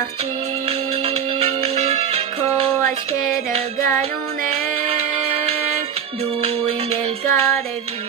աղջիկ, քո աչքերը գարուն են, դու իմ երկարևի,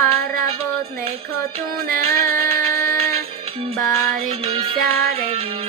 առավոտն է քո տունը, բարի լույս արևի,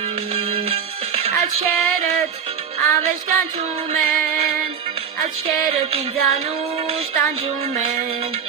աչքերդ ավետ կանչում են, աչքերդ ինձանուց տանջում են,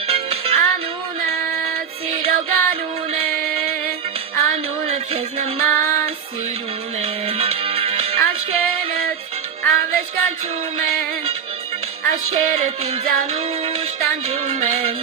անունդ սիրո գարուն է, անունդ քեզ նման սիրուն է, աչքերդ ավետ կանչում են, աչքերդ ինձանուց տանջում են,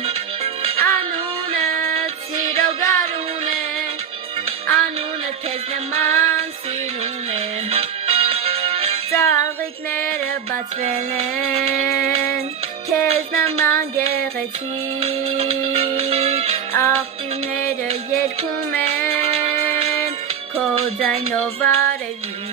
անունդ սիրո գարուն է, անունդ քեզ նման սիրուն է, ծաղիկները բացվել են, քեզ նման գեղեցիկ, աղբյուրները երգում են, քո ձայնով արևի,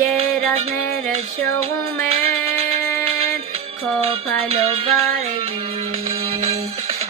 երազները շողում են, քո փայլով արևի,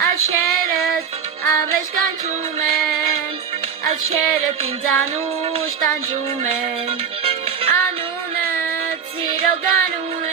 աչքերդ ավետ կանչում են, աչքերդ ինձանուց տանջում են, անունդ սիրո գարուն է,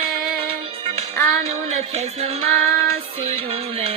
անունդ քեզ նման սիրուն է,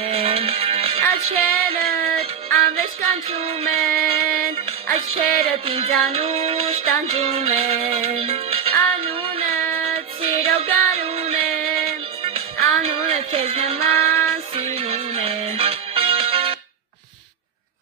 աչքերդ ավետ կանչում են, աչքերդ ինձանուց տանջում են, անունդ սիրո գարուն է, անունդ քեզ նման